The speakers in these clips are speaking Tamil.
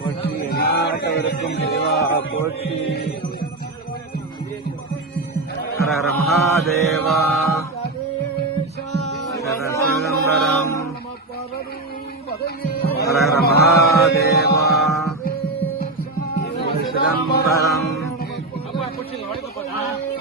போற்றி எந்நாட்டவருக்கும் இறைவா போற்றி. ஹர ஹர மகாதேவா. ஹர சிதம்பரம். ஹர ஹர மகாதேவா. சிதம்பரம்.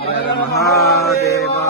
ஹர ஹர மகாதேவா.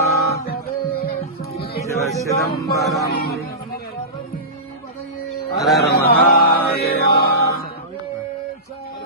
சிவ சிதம்பரம். ஹர ஹர மகாதேவா.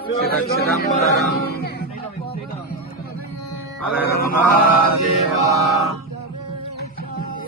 சிவ சிதம்பரம். ஹர ஹர மகாதேவா.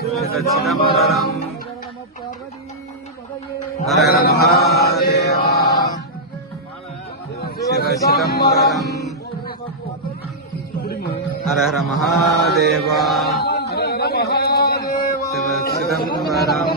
சிவ சிதம்பரம். ஹர ஹர மகாதேவா. சிவ சிதம்பரம். ஹர ஹர மகாதேவா. சிவ சிதம்பரம்.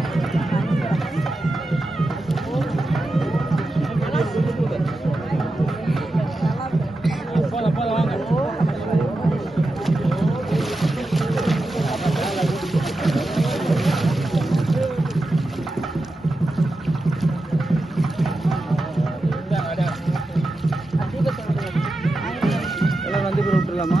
விட்டுலாமா?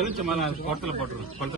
எலுச்ச மேல கொட்டல போட்டுருவோம்.